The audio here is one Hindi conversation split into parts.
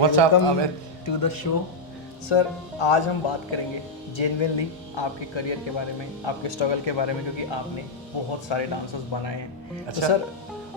What's up, welcome Amit? To the show. Sir, आज हम बात करेंगे जेन्युइनली आपके करियर के बारे में, आपके स्ट्रगल के बारे में, क्योंकि आपने बहुत सारे डांसर्स बनाए हैं। तो अच्छा। सर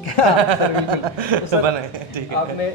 क्या सर बिल्कुल। तो सर बने, ठीक है। आपने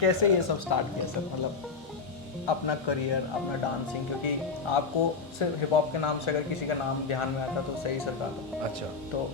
कैसे ये सब स्टार्ट किया सर, मतलब अपना करियर, अपना डांसिंग, क्योंकि आपको सिर्फ हिप हॉप के नाम से अगर किसी का नाम ध्यान में आता तो सही सर था। अच्छा। तो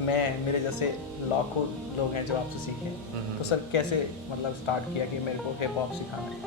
मैं, मेरे जैसे लाखों लोग हैं जो आपसे सीखें, तो सर कैसे मतलब स्टार्ट किया कि मेरे को हिप हॉप सिखाना है?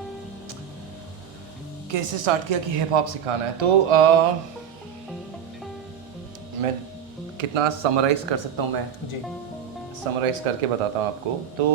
कैसे स्टार्ट किया कि हिप हॉप सिखाना है? तो मैं कितना समराइज कर सकता हूँ? मैं जी। समराइज करके बताता हूँ आपको। तो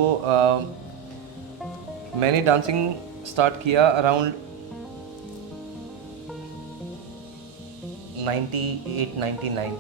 मैंने डांसिंग स्टार्ट किया अराउंड 98 99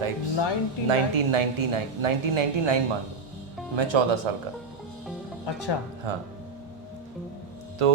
टाइप्स। 99। 1999 मान लो, मैं 14 साल का। अच्छा। हाँ। तो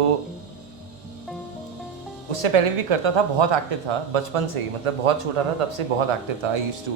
उससे पहले भी करता था, बहुत एक्टिव था बचपन से ही, मतलब बहुत छोटा था तब से बहुत एक्टिव था। I used to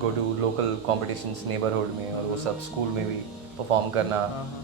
go to local competitions neighbourhood में, और वो सब स्कूल में भी परफॉर्म करना। हाँ हाँ।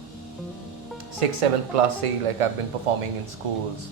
6th 7th क्लास से ही like I have been performing in schools,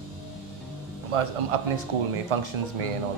अपने स्कूल में फंक्शंस में एंड ऑल।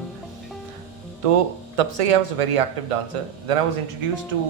तो तब से ही I was a very active dancer. Then I was introduced to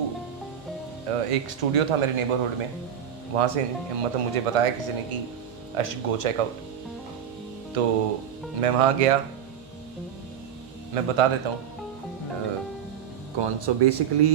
एक स्टूडियो था मेरे नेबरहुड में, वहाँ से मतलब मुझे बताया किसी ने कि I should go check out. तो मैं वहाँ गया। मैं बता देता हूँ कौन। So basically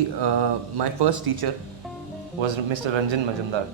my first teacher was mister Ranjan Majumdar,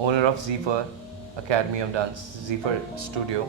owner of जीफर Academy of Dance, Zephyr Studio.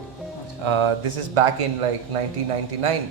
This is back in like 1999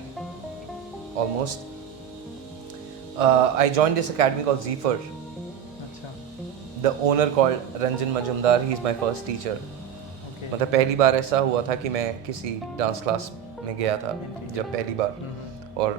almost. I joined this academy called Zephyr. अच्छा। The owner called Ranjan Majumdar, he's my first teacher. Okay. मतलब पहली बार ऐसा हुआ था कि मैं किसी डांस क्लास में गया था, जब पहली बार। और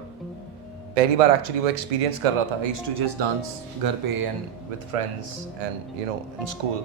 पहली बार एक्चुअली वो एक्सपीरियंस कर रहा था। I used to just dance घर पे and with friends and you know in school,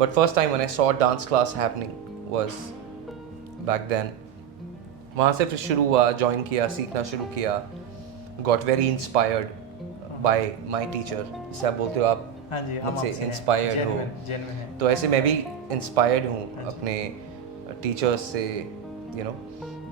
but first time when I saw dance class happening was back then. वहाँ से फिर शुरू हुआ, ज्वाइन किया, सीखना शुरू किया। Got very inspired by my teacher, जिसे आप बोलते हो आप हाँ जी, हम मुझसे आपसे इंस्पायर्ड हो। जेन्युइन है। तो ऐसे मैं भी इंस्पायर्ड हूँ हाँ जी। अपने टीचर्स से, यू नो।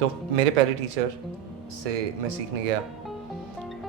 तो मेरे पहले टीचर से मैं सीखने गया,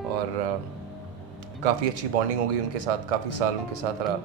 और काफ़ी अच्छी बॉन्डिंग हो गई उनके साथ। काफ़ी साल उनके साथ रहा,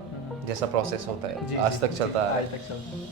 जैसा प्रोसेस होता जी है आज तक चलता आज है। तक चलता है।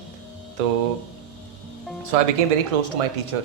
तो so I became very close to my teacher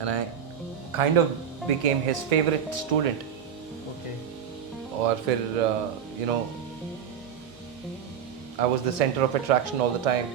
and I kind of became his favourite student. Okay. और फिर you know I was the centre of attraction all the time.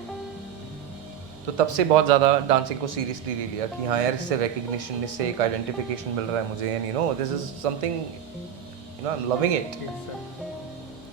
तो तब से बहुत ज़्यादा डांसिंग को सीरियसली ले लिया कि हाँ यार, इससे रिकग्निशन, इससे एक आइडेंटिफिकेशन मिल रहा है मुझे, and you know this is something, you know I am loving it. Yes sir.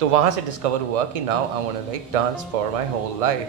तो वहाँ से डिस्कवर हुआ कि now I want to like dance for my whole life.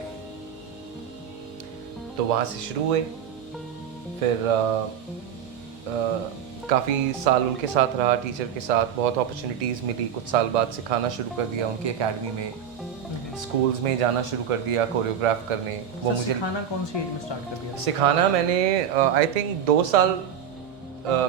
तो वहाँ से शुरू हुए। फिर काफ़ी साल उनके साथ रहा, टीचर के साथ। बहुत अपॉर्चुनिटीज़ मिली। कुछ साल बाद सिखाना शुरू कर दिया उनकी एकेडमी में, स्कूल्स में जाना शुरू कर दिया कोरियोग्राफ करने। वो मुझे सिखाना कौन सी एज में स्टार्ट कर दिया? सिखाना मैंने आई थिंक 2 साल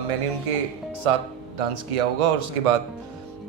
मैंने उनके साथ डांस किया होगा, और उसके बाद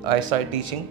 I start teaching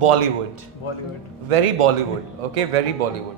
Bollywood, Bollywood. Very Bollywood, okay, very Bollywood,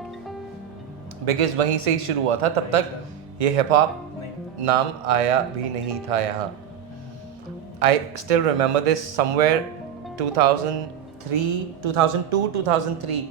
because वहीं से ही शुरू हुआ था। तब तक ये हिप हॉप नहीं। नाम आया भी नहीं था यहाँ। I still remember this somewhere 2003 2002 2003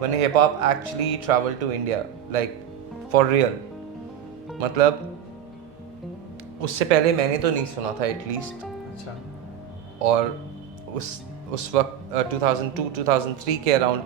when hip hop actually traveled to India, like for real. मतलब उससे पहले मैंने तो नहीं सुना था एटलीस्ट। अच्छा। और उस वक्त 2002 2003 के अराउंड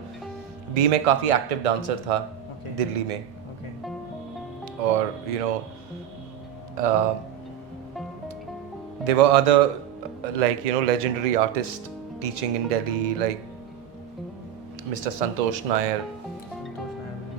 भी मैं काफ़ी एक्टिव डांसर था Okay. दिल्ली में। ओके। और you know there were other like you know legendary artists teaching in Delhi, like Mr. Santosh Nair,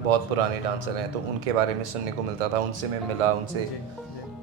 बहुत पुराने डांसर हैं। तो उनके बारे में सुनने को मिलता था, उनसे मैं मिला, उनसे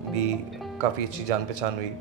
भी काफ़ी अच्छी जान पहचान हुई।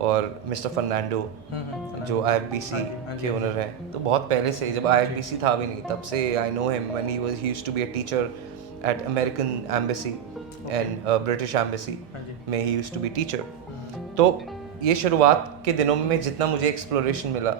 और मिस्टर फर्नांडो जो IFBC के ओनर हैं, तो बहुत पहले से, जब IFBC था भी नहीं तब से I know him. When he used to be a teacher at American embassy and British embassy में, he used to be teacher. तो ये शुरुआत के दिनों में जितना मुझे एक्सप्लोरेशन मिला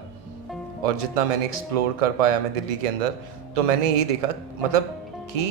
और जितना मैंने एक्सप्लोर कर पाया मैं दिल्ली के अंदर, तो मैंने यही देखा, मतलब कि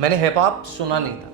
मैंने हिप हॉप सुना नहीं था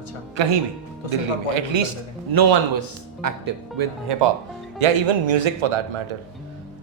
अच्छा कहीं भी तो दिल्ली सिर्फ में Bollywood एटलीस्ट करते थे। No one was active with hip hop या even music for that matter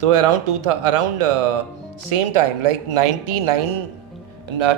तो अराउंड सेम टाइम लाइक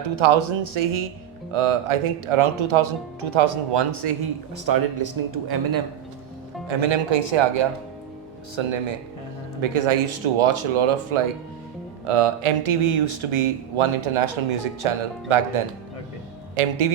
2000 से ही आई थिंक अराउंड 2001 से ही स्टार्टेड लिसनिंग टू एमिनेम कहीं से आ गया सुनने में because I used to watch a lot of like MTV used to be one international music channel back then. Okay MTV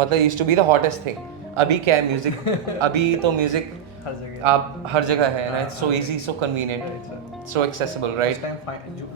मतलब used to be the hottest thing. अभी क्या है म्यूजिक अभी तो म्यूजिक हर जगह आप हर जगह है ना it's so easy so convenient Right, so accessible उस राइट टाइम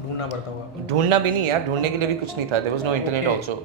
ढूंढना पड़ता होगा ढूंढना भी नहीं यार ढूंढने के लिए भी कुछ नहीं था there was no internet Okay. Also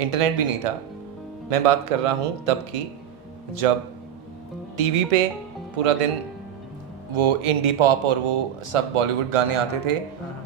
internet भी नहीं था मैं बात कर रहा हूँ तब की जब टीवी पे पूरा दिन वो इंडी पॉप और वो सब बॉलीवुड गाने आते थे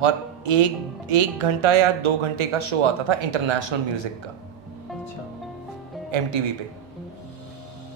और एक घंटा या 2 घंटे का शो आता था इंटरनेशनल म्यूजिक का अच्छा MTV पे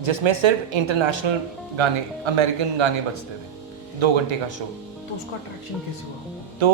जिसमें सिर्फ इंटरनेशनल गाने अमेरिकन गाने बजते थे 2 घंटे का शो तो उसका अट्रैक्शन कैसे हुआ तो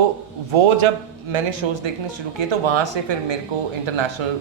वो जब मैंने शोज देखने शुरू किए तो वहाँ से फिर मेरे को इंटरनेशनल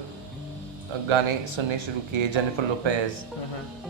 गाने सुनने शुरू किए जेनिफर लोपेज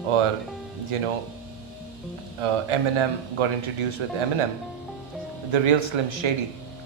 और you know Eminem got introduced with Eminem the real Slim Shady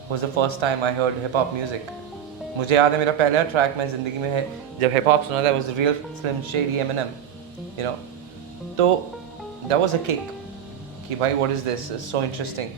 was the first time I heard hip hop music मुझे याद है मेरा पहला ट्रैक मैं ज़िंदगी में है जब हिप हॉप सुना था was the real Slim Shady Eminem you know तो that was a kick कि भाई what is this it's so interesting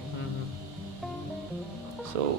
so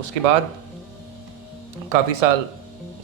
उसके बाद काफ़ी साल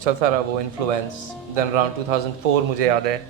चलता रहा वो इन्फ्लुएंस then around 2004 मुझे याद है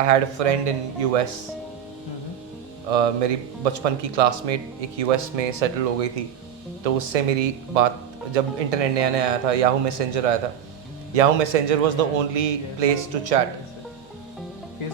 I had a friend in US मेरी बचपन की क्लासमेट एक US में सेटल हो गई थी तो उससे मेरी बात जब इंटरनेट नया नया आया था याहू मैसेंजर आया था Yahoo messenger was the only place to chat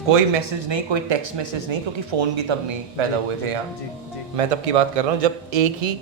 कोई मैसेज नहीं कोई टेक्स्ट मैसेज नहीं क्योंकि फ़ोन भी तब नहीं पैदा हुए थे यहाँ जी जी मैं तब की बात कर रहा हूँ जब एक ही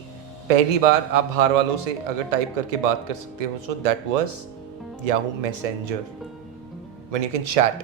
पहली बार आप बाहर वालों से अगर टाइप करके बात कर सकते हो so that was Yahoo messenger when you can chat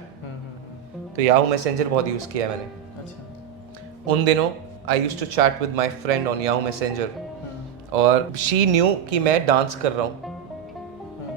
तो याहू मैसेंजर बहुत यूज़ किया है मैंने अच्छा उन दिनों I use to chat with my friend on Yahoo messenger और शी न्यू कि मैं डांस कर रहा हूँ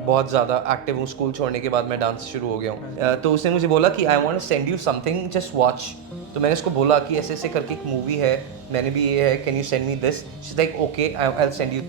बहुत ज़्यादा एक्टिव हूँ स्कूल छोड़ने के बाद मैं डांस शुरू हो गया हूँ तो उसने मुझे बोला कि I want to send you something just watch तो मैंने उसको बोला कि ऐसे ऐसे करके एक मूवी है मैंने भी ये है can you send me this she is like okay I will send you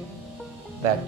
that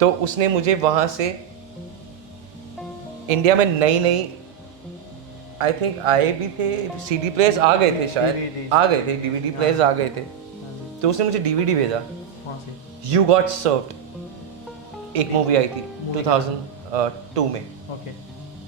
तो उसने मुझे वहाँ से इंडिया में नई आई थिंक आए भी थे CD प्लेयर्स आ गए थे शायद DVDs. आ गए थे DVD प्लेयर्स आ गए थे तो उसने मुझे DVD भेजा वहाँ से यू गॉट सर्व्ड एक मूवी आई थी 2002 में ओके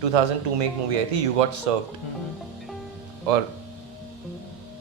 2002 में एक मूवी आई थी यू गॉट सर्व्ड और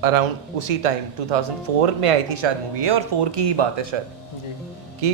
अराउंड उसी टाइम 2004 में आई थी शायद मूवी है और 4 की ही बात है शायद जी कि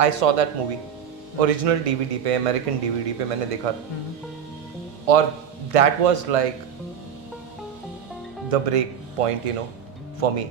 I saw that movie original DVD पे अमेरिकन DVD पे मैंने देखा और that was like the break point you know for me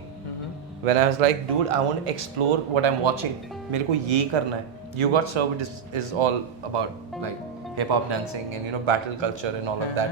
when I was like dude I want to explore what I'm watching मेरे को ये करना है You Got Served is all about like hip hop dancing and you know battle culture and all of that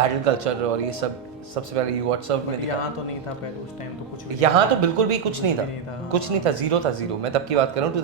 battle culture और ये सब सबसे पहले You Got Served में दिखा यहाँ तो नहीं था पहले उस टाइम तो कुछ भी यहाँ तो बिल्कुल भी कुछ नहीं भी नहीं था था। कुछ नहीं था जीरो था जीरो मैं तब की बात कर रहा हूँ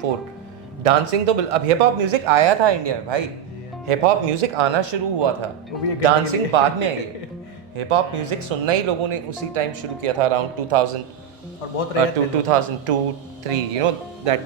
2003-4 डांसिंग तो अब हिप हॉप म्यूजिक आया था इंडिया में भाई हिप हॉप म्यूजिक आना शुरू हुआ था वो भी एक डांसिंग बाद में आई है हिप हॉप म्यूजिक सुनना ही लोगों ने उसी टाइम शुरू किया था अराउंड 2000 और बहुत rare थे लोग। 2002-3 you know that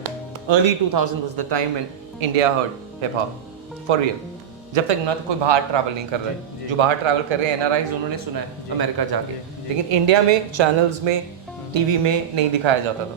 early 2000 was the time when India heard hip hop for real जब तक ना तो कोई बाहर ट्रैवल नहीं कर रहा है जो बाहर ट्रैवल कर रहे हैं NRIs उन्होंने सुना है अमेरिका जाके लेकिन इंडिया में चैनल्स में टीवी में नहीं दिखाया जाता था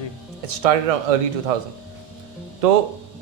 जी इट स्टार्टेड अराउंड अर्ली 2000 तो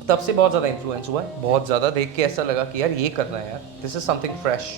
तब से बहुत ज़्यादा इन्फ्लुएंस हुआ है बहुत ज़्यादा देख के ऐसा लगा कि यार ये करना है यार दिस इज समथिंग फ्रेश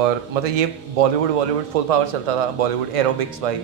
और मतलब ये बॉलीवुड फुल पावर चलता था बॉलीवुड एरोबिक्स भाई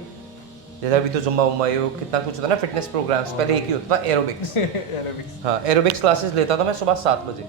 जैसे अभी तो जुम्बा उम्बा ये कितना कुछ होता ना फिटनेस प्रोग्राम्स पहले एक ही होता था एरोबिक्स एरोबिक्स हाँ एरोबिक्स क्लासेस लेता था मैं सुबह 7 बजे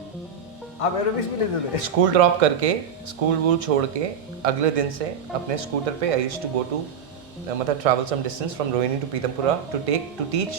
आप एरोबिक्स भी लेते थे स्कूल ड्रॉप करके स्कूल वूल छोड़ के अगले दिन से अपने स्कूटर पे I used to go to मतलब travel some distance from Rohini to Pitampura to teach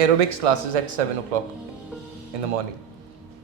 aerobics classes at 7 o'clock in the morning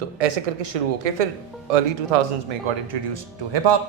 तो ऐसे करके शुरू होके फिर अर्ली 2000s में got introduced to hip hop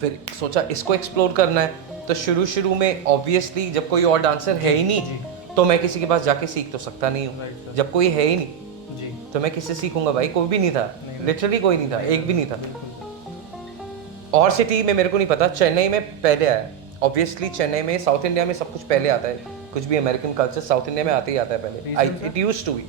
फिर सोचा इसको एक्सप्लोर करना है तो शुरू में ऑब्वियसली जब कोई और डांसर है ही नहीं तो तो मैं किसी के पास जाके सीख तो सकता नहीं Right, हूँ sir. जब कोई है ही नहीं, जी तो मैं किससे सीखूंगा भाई? कोई भी नहीं था, नहीं। लिटरली कोई नहीं था, एक भी नहीं था। बिल्कुल और सिटी में मेरे को नहीं पता, चेन्नई में पहले आया। ऑब्वियसली चेन्नई में, साउथ इंडिया में सब कुछ पहले आता है, कुछ भी अमेरिकन कल्चर साउथ इंडिया में आते ही आता है पहले। Reason, sir? It used to be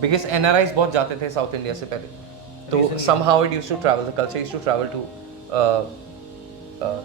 because NRIs बहुत जाते थे साउथ इंडिया से पहले, तो Reason ये somehow it used to travel, the culture used to travel to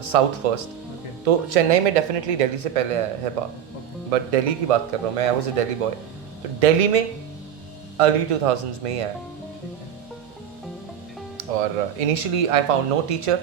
south first. Okay तो चेन्नई में डेफिनेटली दिल्ली से पहले आया है हिप हॉप, बट दिल्ली की बात कर रहा हूँ मैं, I was a Delhi boy, तो दिल्ली में अर्ली 2000s में ही आया। और initially I found no teacher,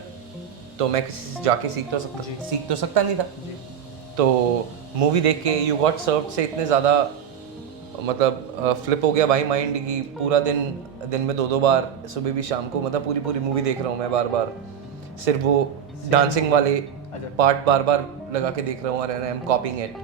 तो मैं किसी से जाके सीख तो सकता नहीं था। जी तो मूवी देख के यू गॉट सर्व्ड से इतने ज़्यादा मतलब फ्लिप हो गया भाई माइंड की, पूरा दिन में 2-2 बार, सुबह भी शाम को, मतलब पूरी पूरी मूवी देख रहा हूँ मैं बार बार, सिर्फ वो डांसिंग वाले अच्छा पार्ट बार बार लगा के देख रहा हूँ और आई एम कॉपिंग इट।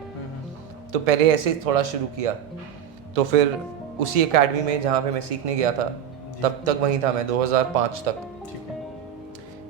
तो पहले ऐसे ही थोड़ा शुरू किया, तो फिर उसी एकेडमी में जहाँ पे मैं सीखने गया था, तब तक वहीं था मैं 2005 तक। ठीक है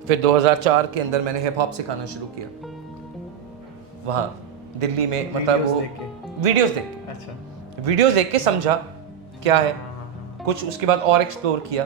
फिर 2004 के अंदर मैंने हिप हॉप सिखाना शुरू किया वहाँ दिल्ली में, मतलब Videos वो देख के? वीडियोस देख के, अच्छा वीडियोस देख के समझा क्या है कुछ, उसके बाद और एक्सप्लोर किया।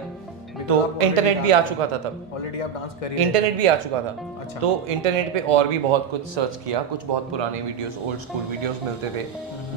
तो आप इंटरनेट भी आ चुका था तब, ऑलरेडी आप डांस कर ही रहे इंटरनेट भी आ चुका था। अच्छा। तो इंटरनेट पे और भी बहुत कुछ सर्च किया, कुछ बहुत पुराने वीडियोस, ओल्ड स्कूल वीडियोस मिलते थे,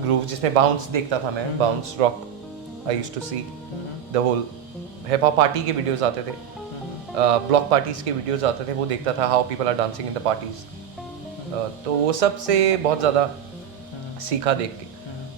ग्रूव जिसमें बाउंस देखता था मैं, bounce rock I used to see the whole, hip hop party के वीडियोस आते थे, ब्लॉक पार्टीज के वीडियोस आते थे, वो देखता था, how people are dancing in the parties. तो वो सब से बहुत ज़्यादा सीखा देख के,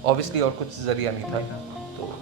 ऑब्वियसली और कुछ जरिया नहीं था। तो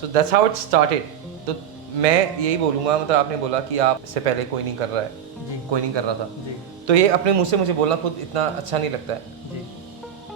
so that's how it started. तो मैं यही बोलूँगा, मतलब आपने बोला कि आप इससे पहले कोई नहीं कर रहा है, जी कोई नहीं कर रहा था, जी तो ये अपने मुंह से मुझे बोलना खुद इतना अच्छा नहीं लगता है जी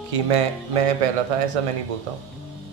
कि मैं पहला था, ऐसा मैं नहीं बोलता हूँ।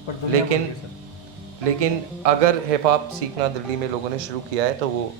पर दुनिया लेकिन बोलती है, सर। लेकिन अगर हिप हॉप सीखना दिल्ली में लोगों ने शुरू किया है तो वो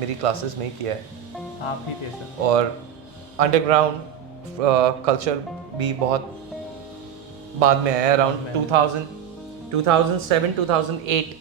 मेरी क्लासेस में ही किया है। आप ही थे सर और अंडरग्राउंड कल्चर भी बहुत बाद में आया, अराउंड 2007 2008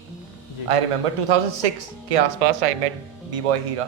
जी आई रिमेंबर 2006 के आसपास I met B boy Heera,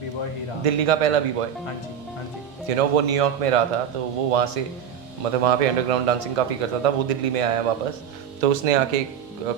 B boy Heera Delhi का पहला बी बॉय। हाँ जी यू नो वो न्यूयॉर्क में रहा था, तो वो वहाँ से, मतलब वहाँ पे अंडरग्राउंड डांसिंग काफ़ी करता था, वो दिल्ली में आया वापस, तो उसने आके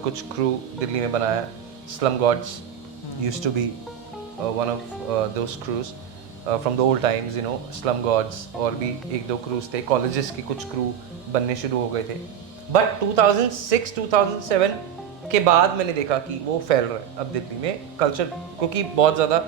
कुछ क्रू दिल्ली में बनाया। Slum gods used to be one of those crews from the old times, you know, slum gods, और भी 1-2 क्रूज थे, कॉलेजेस के कुछ क्रू बनने शुरू हो गए थे। बट 2006 2007 के बाद मैंने देखा कि वो फैल रहा है अब दिल्ली में कल्चर, क्योंकि बहुत ज़्यादा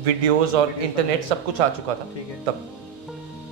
वीडियोस और इंटरनेट सब कुछ आ चुका था। ठीक है।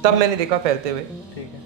तब मैंने देखा फैलते हुए। ठीक है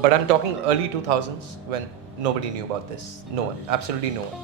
but I am talking early 2000s when nobody knew about this, no one, absolutely no one.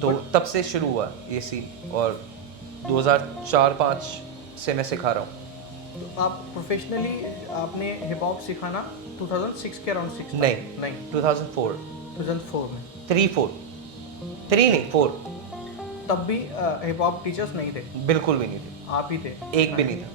तो तब से शुरू हुआ ये सीन, और 2004-5 से मैं सिखा रहा हूँ। तो आप प्रोफेशनली आपने हिप हॉप सिखाना 2006 के अराउंड 6 नहीं 2004 2004 में 3 नहीं 4, तब भी हिप हॉप टीचर्स नहीं थे, बिल्कुल भी नहीं थे, आप ही थे। एक भी नहीं था,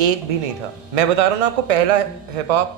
एक भी नहीं था। मैं बता रहा हूँ ना आपको, पहला हिप हॉप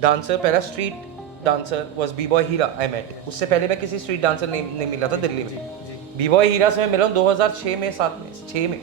डांसर, पहला street dancer was B boy Heera I met. उससे पहले मैं किसी स्ट्रीट डांसर नहीं मिला था दिल्ली जी में। जी बी बॉय हीरा से मैं मिला हूँ 2006 में, 6 में,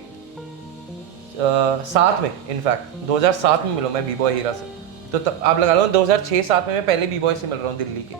7 में, इनफैक्ट 2007 में मिला मैं बी बॉय हीरा से। तो तब आप लगा लो 2006-7 में मैं पहले बी बॉय से मिल रहा हूँ दिल्ली के,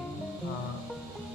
हाँ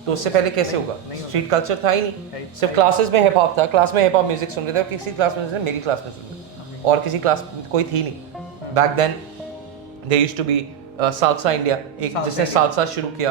तो उससे पहले कैसे होगा? नहीं होगा। स्ट्रीट कल्चर था ही नहीं, Right, सिर्फ right. क्लासेस में हिप हॉप था, क्लास में हिप हॉप म्यूजिक सुन रहे थे, और किसी क्लास में से मेरी क्लास में सुन रहे थे, और किसी क्लास कोई थी नहीं। Back then they used to be salsa India, एक Salsa जिसने India. सालसा शुरू किया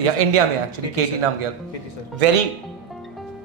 या इंडिया में एक्चुअली, KT केटी नाम गया, केटी sir very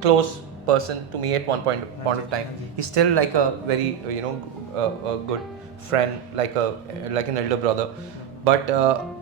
close person to me at one point of time. Haan ji. He's still like a very a good friend, like an elder brother. But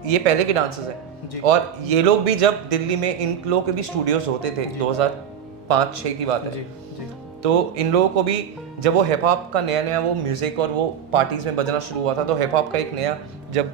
ये पहले के डांसर्स जी. हैं, और ये लोग भी जब दिल्ली में, इन लोगों के भी स्टूडियोज होते थे, 2005-6 की बात जी है। जी तो इन लोगों को भी जब वो हिप हॉप का नया वो म्यूजिक और वो पार्टीज में बजना शुरू हुआ था, तो हिप हॉप का एक नया जब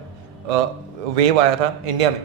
वेव आया था इंडिया में,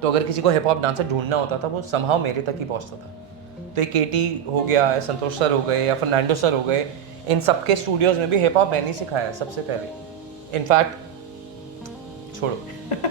तो अगर किसी को हिप हॉप डांसर ढूंढना होता था, वो समहाउ मेरे तक ही पहुंचता था। तो एक केटी हो गया, संतोष सर हो गए, या फर्नांडो सर हो गए, इन सबके स्टूडियोज में भी हिप हॉप मैंने ही सिखाया सबसे पहले। इनफैक्ट छोड़ो,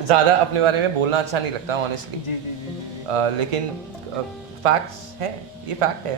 ज़्यादा अपने बारे में बोलना अच्छा नहीं लगता ऑनेस्टली, जी जी जी लेकिन फैक्ट्स हैं, ये फैक्ट है।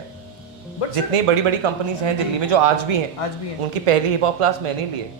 बट जितनी बड़ी बड़ी कंपनीज हैं दिल्ली में जो आज भी हैं, आज भी हैं। उनकी पहली हिप हॉप क्लास मैंने ली है।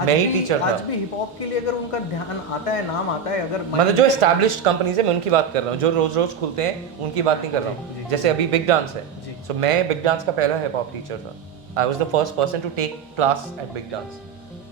मैं ही टीचर था। आज भी हिप हॉप के लिए अगर उनका ध्यान आता है, नाम आता है, अगर मतलब जो एस्टैब्लिश्ड कंपनीज है मैं उनकी बात कर रहा हूँ, जो रोज रोज खुलते हैं उनकी बात नहीं कर रहा हूँ। जैसे अभी बिग डांस है, सो मैं बिग डांस का पहला हिप हॉप टीचर था। I was the first person to take class at big dance.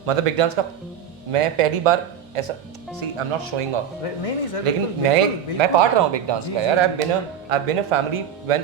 मतलब बिग डांस का मैं पहली बार ऐसा, see I am not showing off, नहीं नहीं सर, लेकिन बिल्कुल, मैं बिल्कुल, मैं पार्ट रहा हूँ बिग डांस जी, का जी, यार। जी, I have been a family when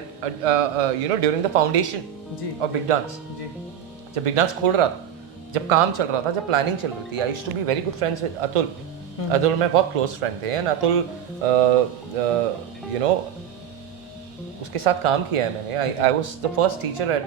you know during the foundation जी ऑफ बिग डांस। जी। जब बिग डांस खोल रहा था, जब काम चल रहा था, जब प्लानिंग चल रही थी, I used to be very good friends with Atul. Atul में बहुत क्लोज फ्रेंड थे, एंड अतुल यू नो उसके साथ काम किया है मैंने। I was the first teacher at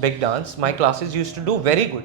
big dance. My classes used to do very good.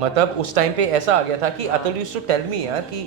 मतलब उस टाइम पे ऐसा आ गया था कि Atul used to tell me यार कि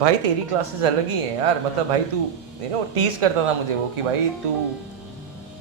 भाई तेरी क्लासेस अलग ही हैं यार, मतलब भाई तू यू नो टीज करता था मुझे वो कि भाई तू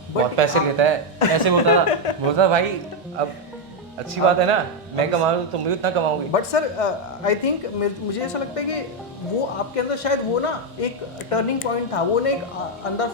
बहुत पैसे लेता है, ऐसे बोलता भाई अब अच्छी बात है ना, मैं कमा रहा हूँ तुम भी उतना कमाओगे। बट सर आई थिंक मुझे ऐसा लगता है कि वो आपके अंदर शायद वो ना एक टर्निंग पॉइंट था, वो ना एक अंदर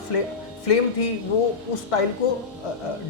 फ्लेम थी, वो उस स्टाइल को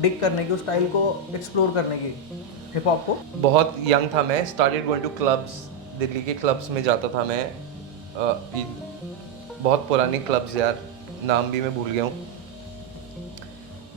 डिग करने की, उस स्टाइल को एक्सप्लोर करने की, हिप हॉप को। बहुत यंग था मैं, started going to clubs, Delhi के क्लब्स में जाता था मैं। बहुत पुराने क्लब्स यार, नाम भी मैं भूल गया हूँ।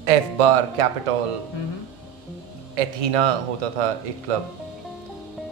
एफ बार, कैपिटॉल, एथीना होता था एक क्लब।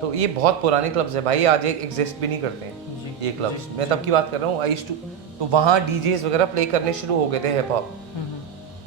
तो ये बहुत पुराने क्लब्स है भाई, आज एक एग्जिस्ट भी नहीं करते हैं ये क्लब्स। मैं तब की बात कर रहा हूँ, आई यूज्ड टू, तो वहाँ डीजेस वगैरह प्ले करने शुरू हो गए थे हिप हॉप।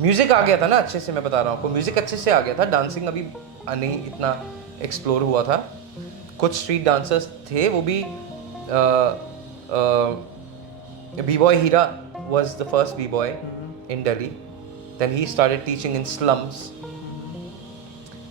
म्यूजिक आ गया था ना अच्छे से, मैं बता रहा हूँ आपको, म्यूजिक अच्छे से आ गया था। डांसिंग अभी नहीं इतना एक्सप्लोर हुआ था। कुछ स्ट्रीट डांसर्स थे, वो भी B boy Heera was the first B boy in Delhi. Then ही स्टार्टेड टीचिंग इन स्लम्स,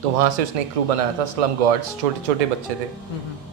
तो वहाँ से उसने एक क्रू बनाया था, स्लम गॉड्स। छोटे छोटे बच्चे थे,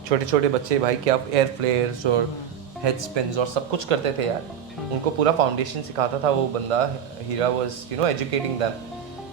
छोटे छोटे बच्चे भाई, क्या एयर फ्लेयर्स और हेड स्पिन्स और सब कुछ करते थे यार। उनको पूरा फाउंडेशन सिखाता था वो बंदा, Heera was you know educating them.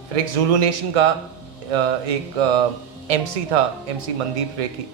फिर एक ज़ुलू नेशन का एक एमसी था, MC Mandeep Rekhi.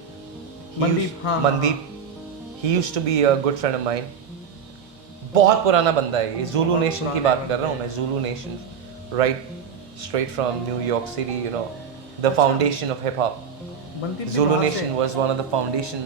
Mandeep, he used to be a good friend of mine. बहुत पुराना बंदा है ये, ज़ुलू नेशन की बात कर रहा हूँ मैं, Zulu nation, right straight from New York city, you know the foundation of hip hop. Zulu Nation was one of the foundation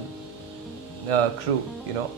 crew, you know.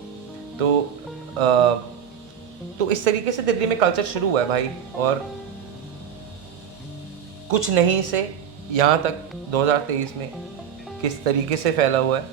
तो इस तरीके से दिल्ली में कल्चर शुरू हुआ है भाई, और कुछ नहीं से यहाँ तक 2023 में किस तरीके से फैला हुआ है।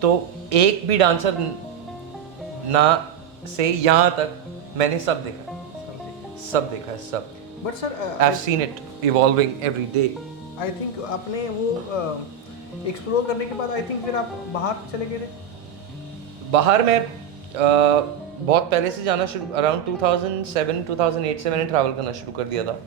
तो एक भी डांसर ना से यहाँ तक मैंने सब देखा है, सब। But sir I have seen it evolving every day. I think आपने वो एक्सप्लोर करने के बाद आई थिंक फिर आप बाहर चले गए थे। बाहर मैं बहुत पहले से जाना शुरू, अराउंड 2007-2008 से मैंने ट्रैवल करना शुरू कर दिया था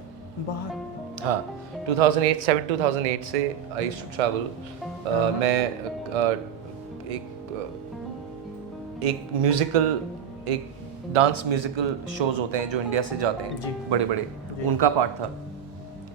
बाहर। हाँ 2008 से आई यूज्ड टू ट्रैवल। मैं एक म्यूज़िकल, एक डांस म्यूज़िकल शोज़ होते हैं जो इंडिया से जाते हैं बड़े बड़े, उनका पार्ट था।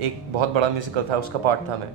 एक बहुत बड़ा म्यूजिकल था, उसका पार्ट था मैं।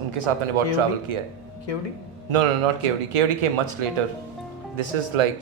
उनके साथ मैंने बहुत ट्रैवल किया है। KOD? No not KOD, KOD came much later. This is like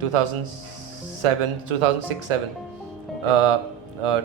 2006-7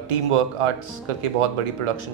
team work arts करके बहुत बड़ी प्रोडक्शन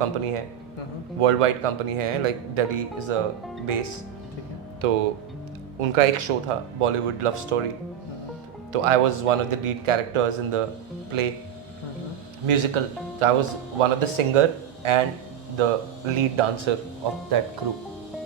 कंपनी है, वर्ल्ड वाइड कंपनी है, like Delhi is a base. तो उनका एक शो था बॉलीवुड लव स्टोरी, तो I was one of the lead characters in the play musical. So I was one of the singer and the lead dancer of that group.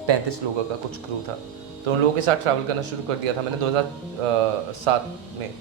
35 लोगों का कुछ क्रू था, तो उन लोगों के साथ ट्रैवल करना शुरू कर दिया था मैंने 2007 में।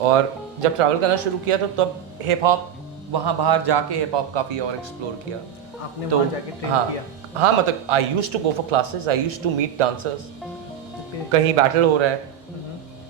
और जब ट्रैवल करना शुरू किया तो तब हिप हॉप, वहाँ बाहर जाके हिप हॉप काफ़ी और एक्सप्लोर किया। आपने तो वहाँ जाके ट्रेन किया? हाँ मतलब I used to go for classes, I used to meet dancers. कहीं बैटल हो रहा है,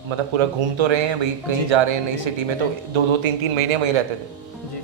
मतलब पूरा घूम तो रहे हैं भाई, कहीं जा रहे हैं नई सिटी में, तो 2-2 3-3 महीने वहीं रहते थे।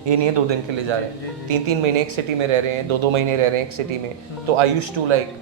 ये नहीं है 2 दिन के लिए जा रहे हैं, 3-3 महीने एक सिटी में रह रहे हैं, 2-2 महीने रह रहे हैं एक सिटी में। तो I used to like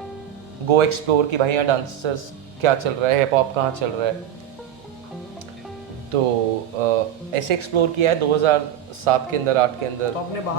go explore कि भाई यहाँ डांसर्स क्या चल रहा है, हिप हॉप कहाँ चल रहा है। तो ऐसे एक्सप्लोर किया है 2007 के अंदर, 8 के अंदर,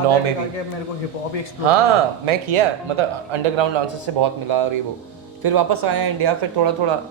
9 में भी मेरे को हिप हॉप एक्सप्लोर। हाँ मैं किया, मतलब अंडरग्राउंड डांसर्स से बहुत मिला और ये वो। फिर वापस आया इंडिया, फिर थोड़ा थोड़ा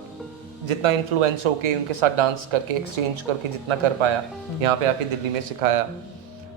जितना इन्फ्लुएंस होके उनके साथ डांस करके, एक्सचेंज करके जितना कर पाया, यहाँ पे आके दिल्ली में सिखाया,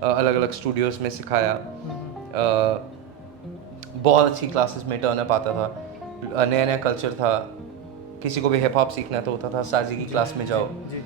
अलग अलग स्टूडियोज़ में सिखाया। बहुत अच्छी क्लासेस में टर्न अप आता था। नया नया कल्चर था, किसी को भी हिप हॉप सीखना तो होता था साजी की क्लास में जाओ। जी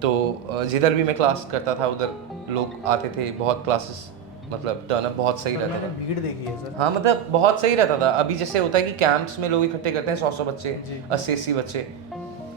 तो जिधर भी मैं क्लास करता था उधर लोग आते थे, बहुत क्लासेस मतलब टर्नअप बहुत सही सर, रहता मैंने था। भीड़ देखी है सर। हाँ मतलब बहुत सही रहता था। अभी जैसे होता है कि कैंप्स में लोग इकट्ठे करते हैं 100 बच्चे, जी। 80 बच्चे,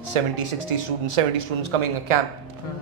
70 students, 70 students coming a camp. हाँ,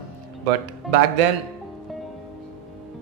बट बैक देन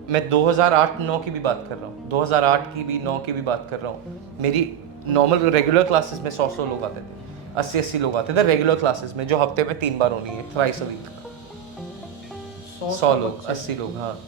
मैं 2008-9 की भी बात कर रहा हूँ, 2008 की भी 9 की भी बात कर रहा हूँ। मेरी नॉर्मल रेगुलर क्लासेस में 100 लोग आते थे, 80 लोग आते थे रेगुलर क्लासेस में, जो हफ्ते में 3 बार होनी है, थ्राइस अ वीक। 100 लोग, 80 लोग, हाँ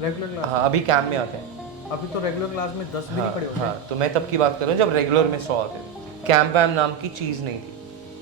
रेगुलर क्लास। हाँ, अभी कैंप में आते हैं। अभी तो रेगुलर क्लास में 10 भी हाँ नहीं खड़े होते। हाँ, तो मैं तब की बात कर रहा हूँ जब रेगुलर में 100 आते थे। कैंप वैम्प नाम की चीज़ नहीं थी।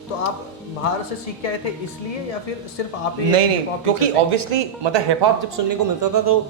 तो आप बाहर से सीख के आए थे इसलिए, या फिर सिर्फ आप ही नहीं नहीं, क्योंकि ऑब्वियसली मतलब हिप हॉप जब सुनने को मिलता था तो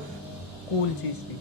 कूल चीज थी?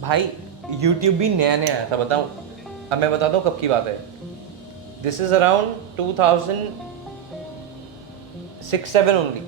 भाई यूट्यूब भी नया नया आया था, बताऊँ। अब मैं बताता हूँ कब की बात है। दिस इज अराउंड 2006-7 ओनली,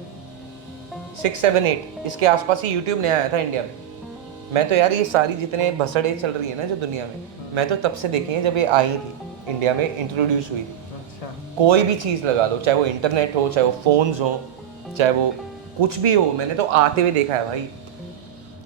6-7-8 इसके आसपास ही यूट्यूब नया आया था इंडिया में। मैं तो यार ये सारी जितने भसड़े चल रही है ना जो दुनिया में, मैं तो तब से देखी है जब ये आई थी इंडिया में, इंट्रोड्यूस हुई थी। अच्छा। कोई भी चीज़ लगा दो, चाहे वो इंटरनेट हो, चाहे वो फोन्स हो, चाहे वो कुछ भी हो, मैंने तो आते हुए देखा है भाई।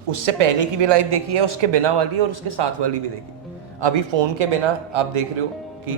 उससे पहले की भी लाइफ देखी है, उसके बिना वाली और उसके साथ वाली भी देखी। अभी फ़ोन के बिना आप देख रहे हो कि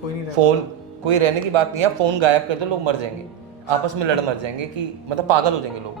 कोई नहीं रहता। फ़ोन कोई रहने की बात नहीं है। फ़ोन गायब कर दो लोग मर जाएंगे, आपस में लड़ मर जाएंगे, कि मतलब पागल हो जाएंगे लोग,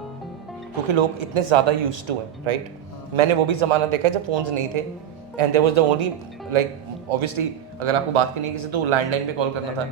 क्योंकि लोग इतने ज़्यादा यूज टू हैं, राइट। मैंने वो भी ज़माना देखा है जब फ़ोन्स नहीं थे, and there was the only like obviously अगर आपको बात करनी है किसी तो लैंडलाइन पे कॉल करना था,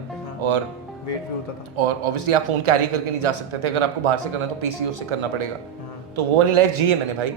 और वेट भी होता था। और ऑब्वियसली आप फ़ोन कैरी करके नहीं जा सकते थे। अगर आपको बाहर से करना है तो पीसीओ से करना पड़ेगा। हाँ। तो वो वाली लाइफ जी है मैंने भाई।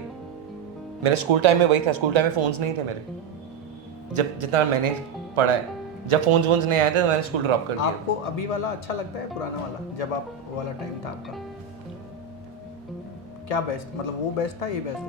मेरे स्कूल टाइम में वही था। स्कूल टाइम में फ़ोन्स नहीं थे मेरे, जब जितना मैंने पढ़ा है। जब फ़ोन्स वोन्स नहीं आए थे तो मैंने स्कूल ड्रॉप कर दिया। आपको अभी वाला अच्छा लगता है पुराना वाला, जब आप वो वाला टाइम था आपका? क्या बेस्ट, मतलब वो बेस्ट था, ये बेस्ट है?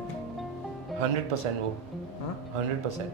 100% वो, हाँ 100%।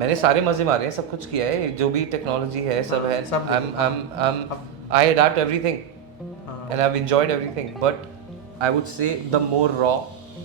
मैंने सारे मजे मारे हैं, सब कुछ किया है, जो भी टेक्नोलॉजी है सब है। सब आई अडैप्ट एवरीथिंग हाँ। And I have enjoyed everything, but I would say the more raw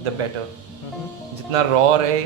the better. जितना रॉ रहे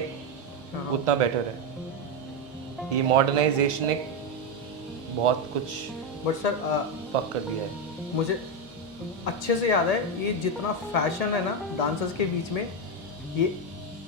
उतना बेटर है। ये मॉडर्नाइजेशन ने बहुत कुछ बट सर फक कर दिया है। मुझे अच्छे से याद है ये जितना फैशन है ना डांसर्स के बीच में, ये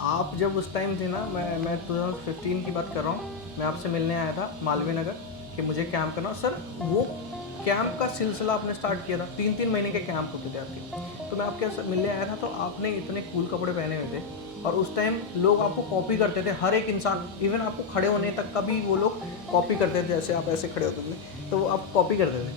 आप जब उस टाइम थे ना, मैं 2015 की बात कर रहा हूँ, मैं आपसे मिलने आया था मालवीय नगर कि मुझे कैंप करना। सर वो कैंप का सिलसिला आपने स्टार्ट किया था, 3-3 महीने के कैंप होते थे आपके। तो मैं आपके साथ मिलने आया था, तो आपने इतने कूल कपड़े पहने हुए थे, और उस टाइम लोग आपको कॉपी करते थे, हर एक इंसान, इवन आपको खड़े होने तक का भी वो लोग कॉपी करते थे। जैसे आप ऐसे खड़े होते थे तो वो आप कॉपी करते थे।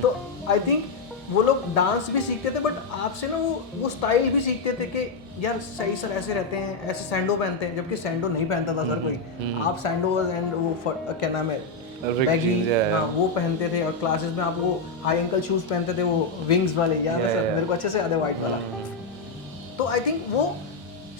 तो आई थिंक वो लोग डांस भी सीखते थे, बट आपसे ना वो स्टाइल भी सीखते थे कि यार सही सर ऐसे रहते हैं, ऐसे सैंडो पहनते हैं, जबकि सैंडो नहीं पहनता था सर कोई। आप सैंडो एंड वो क्या नाम है, बैगी, हाँ वो पहनते थे। और क्लासेस में आप वो हाई एंकल शूज पहनते थे, वो विंग्स वाले, याद है सर? मेरे को अच्छे से याद है, वाइट वाला। तो आई थिंक वो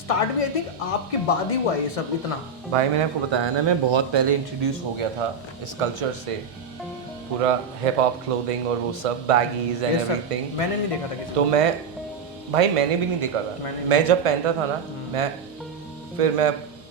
स्टार्ट भी आई थिंक आपके बाद ही हुआ ये सब इतना। भाई मैंने आपको बताया ना, मैं बहुत पहले इंट्रोड्यूस हो गया था इस कल्चर से, पूरा हिप हॉप क्लोथिंग और वो सब बैगीज एंड एवरीथिंग। मैंने नहीं देखा था किसी तो मैं भाई मैंने भी नहीं देखा था। मैं जब पहनता था ना, मैं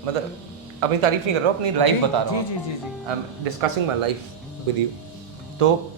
मतलब अपनी तारीफ नहीं कर रहा हूँ, अपनी लाइफ बता रहा हूँ। जी जी जी जी। I am discussing my life with you. तो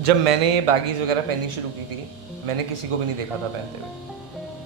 जब मैंने ये बैगीज वगैरह पहननी शुरू की थी, मैंने किसी को भी नहीं देखा था पहनते हुए।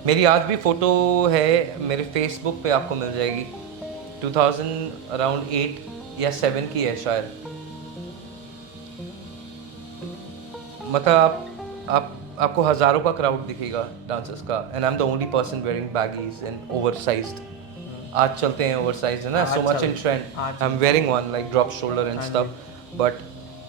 मेरी आज भी फ़ोटो है मेरे फेसबुक पे, आपको मिल जाएगी। 2008 या 7 की है शायद। मतलब आपको हज़ारों का क्राउड दिखेगा डांसर्स का, and I am the only person wearing baggies and oversized. आज चलते हैं ओवरसाइज्ड, है ना, so much in trend. I am wearing one like drop shoulder and stuff, but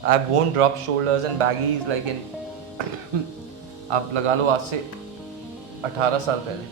I won't drop shoulders and baggies like in आप लगा लो आज से 18 साल पहले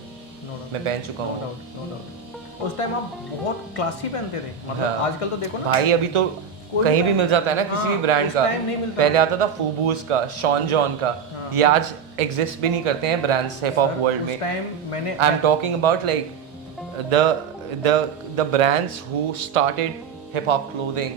मैं पहन चुका हूँ। उस टाइम आप बहुत क्लासी पहनते थे, मतलब हाँ। आजकल तो देखो ना भाई अभी तो कहीं भी मिल जाता है ना, किसी भी ब्रांड उस का। टाइम नहीं मिलता। पहले आता था फूबूस का, शॉन जॉन का, ये आज एग्जिस्ट भी नहीं करते हैं ब्रांड्स हिप हॉप वर्ल्ड में। उस टाइम मैंने I am talking about like the brands who started hip hop clothing,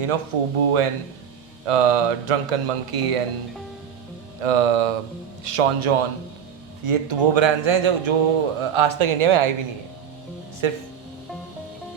you know, FUBU and drunken monkey and Sean John. ये तो वो ब्रांड्स हैं जो आज तक इंडिया में आए भी नहीं है। सिर्फ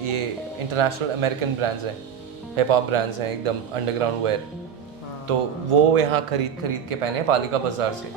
ये इंटरनेशनल अमेरिकन ब्रांड्स हैं, हिप हॉप ब्रांड्स हैं एकदम अंडरग्राउंड वेयर, तो वो यहाँ खरीद के पहने पालिका बाजार से।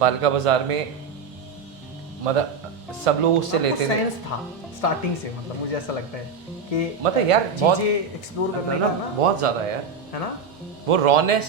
पालिका बाजार में मतलब सब लोग उससे लेते थे। सेंस था स्टार्टिंग से, मतलब मुझे ऐसा लगता है कि मतलब यार बहुत चीजें एक्सप्लोर करने का ना, बहुत ज़्यादा यार, है ना। वो रॉनेस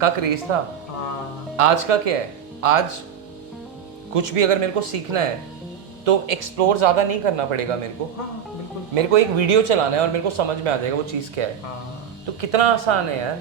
का क्रेज था। हाँ आज का क्या है, आज कुछ भी अगर मेरे को सीखना है तो एक्सप्लोर ज़्यादा नहीं करना पड़ेगा मेरे को। हाँ बिल्कुल। मेरे को एक वीडियो चलाना है और मेरे को समझ में आ जाएगा वो चीज़ क्या है। हाँ तो कितना आसान है यार,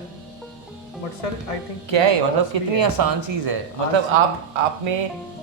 बट सर आई थिंक क्या है मतलब कितनी आसान चीज़ है, मतलब आप में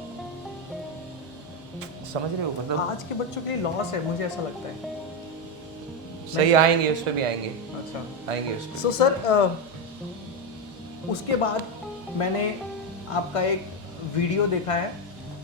समझ रहे हो मतलब। आज के बच्चों के लिए लॉस है, मुझे ऐसा लगता है। सही, आएंगे उस पर भी आएंगे, अच्छा आएंगे उस पर। सो सर उसके बाद मैंने आपका एक वीडियो देखा है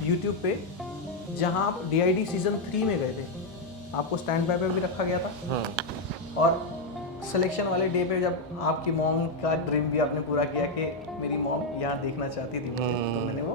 यूट्यूब पे, जहां आप DID सीजन 3 में गए थे, आपको स्टैंड बाय पे भी रखा गया था, और सिलेक्शन वाले डे पे जब आपकी मॉम का ड्रीम भी आपने पूरा किया कि मेरी मॉम यहाँ देखना चाहती थी मुझे, तो मैंने वो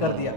कर दिया।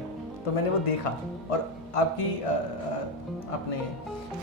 तो मैंने वो देखा, और आपकी अपने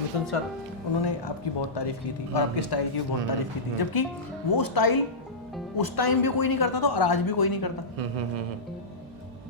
मिथुन सर, उन्होंने आपकी बहुत तारीफ की थी और आपके स्टाइल की भी बहुत तारीफ की थी, जबकि वो स्टाइल उस टाइम भी कोई नहीं करता था और आज भी कोई नहीं करता।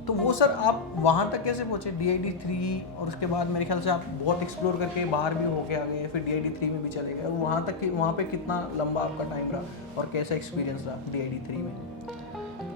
तो वो सर आप वहाँ तक कैसे पहुँचे DID 3, और उसके बाद मेरे ख्याल से आप बहुत एक्सप्लोर करके बाहर भी होके आ गए, फिर DID 3 में भी चले गए, वहाँ तक वहाँ पे कितना लंबा आपका टाइम रहा और कैसा एक्सपीरियंस रहा DID 3 में?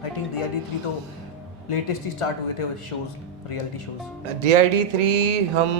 आई थिंक DID 3 तो लेटेस्ट ही स्टार्ट हुए थे शोज, रियलिटी शोज। DID 3 हम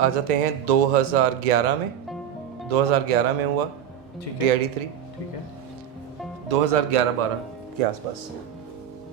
आ जाते हैं 2011 में, 2011 में हुआ DID 3, ठीक है, 2011-12 के आसपास।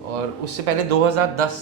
और उससे पहले 2010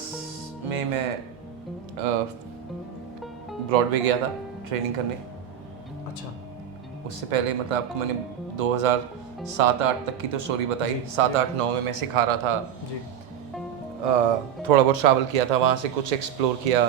में मैं ब्रॉडवे गया था ट्रेनिंग करने। अच्छा उससे पहले मतलब आपको मैंने 2007-8 तक की तो स्टोरी बताई। 7-8-9 में मैं सिखा रहा था जी। थोड़ा बहुत ट्रैवल किया था, वहाँ से कुछ एक्सप्लोर किया,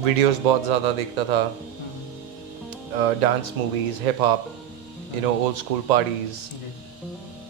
वीडियोस बहुत ज़्यादा देखता था, dance movies, hip hop, old school parties.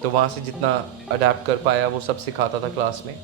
तो वहाँ से जितना अडेप्ट कर पाया वो सब सिखाता था क्लास में।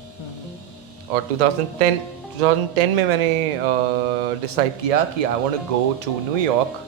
और 2010 में मैंने डिसाइड किया कि I want to go to New York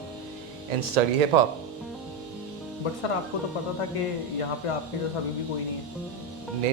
and study hip hop. But sir आपको तो पता था कि यहाँ पे आपके जैसा अभी भी कोई नहीं है।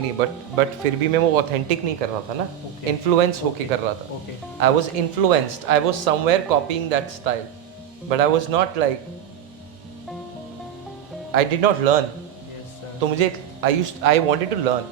नहीं, बट फिर भी मैं वो ऑथेंटिक नहीं कर रहा था ना, इन्फ्लुएंस होके कर रहा था। Okay I was influenced, I was somewhere कॉपिंग that style, but I was not like, I did not learn. तो मुझे आई वॉन्टेड टू लर्न,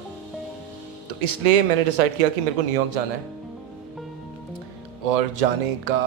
तो इसलिए मैंने डिसाइड किया कि मेरे को न्यूयॉर्क जाना है। और जाने का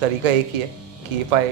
तरीका एक ही है कि if I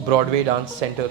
Broadway dance centre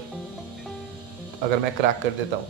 अगर मैं क्रैक कर देता हूँ,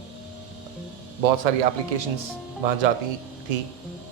बहुत सारी एप्लीकेशंस वहाँ जाती थी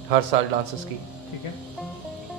हर साल डांसर्स की, ठीक है,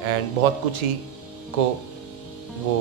एंड बहुत कुछ ही को वो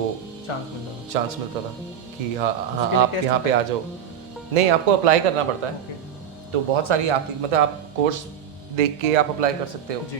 चांस मिलता था कि हाँ उसके लिए आप टेस्ट यहाँ पे आ जाओ। नहीं, आपको अप्लाई करना पड़ता है। ओके तो बहुत सारी मतलब आप कोर्स देख के आप अप्लाई कर सकते हो, जी,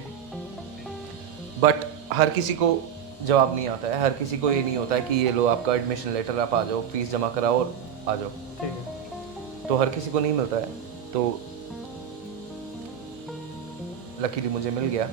बट हर किसी को जवाब नहीं आता है। हर किसी को ये नहीं होता है कि ये लो आपका एडमिशन लेटर, आप आ जाओ, फीस जमा कराओ और आ जाओ। ठीक है, तो हर किसी को नहीं मिलता है। तो लकीली मुझे मिल गया।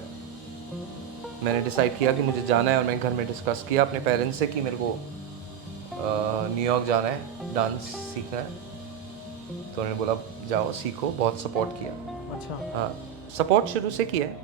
मैंने डिसाइड किया कि मुझे जाना है, और मैं घर में डिस्कस किया अपने पेरेंट्स से कि मेरे को न्यूयॉर्क जाना है, डांस सीखना है। तो उन्होंने बोला जाओ सीखो, बहुत सपोर्ट किया। अच्छा हाँ, सपोर्ट शुरू से किया है,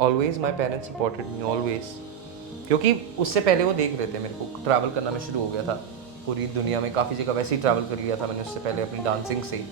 always my parents supported me always, क्योंकि उससे पहले वो देख रहे थे मेरे को ट्रैवल करना। मैं शुरू हो गया था पूरी दुनिया में, काफ़ी जगह वैसे ही ट्रैवल कर लिया था मैंने उससे पहले अपनी डांसिंग से,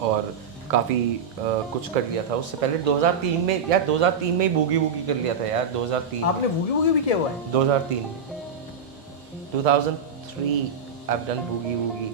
और काफ़ी कुछ कर लिया था उससे पहले। 2003 में यार, 2003 में ही बूगी वूगी कर लिया था यार। 2003 आपने वूगी वूगी भी किया हुआ है? 2003 2003 I've done boogie woogie।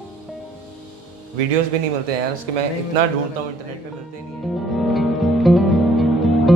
Videos भी नहीं मिलते हैं यार उसके, मैं इतना ढूंढता हूँ इंटरनेट पे, मिलते नहीं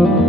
है।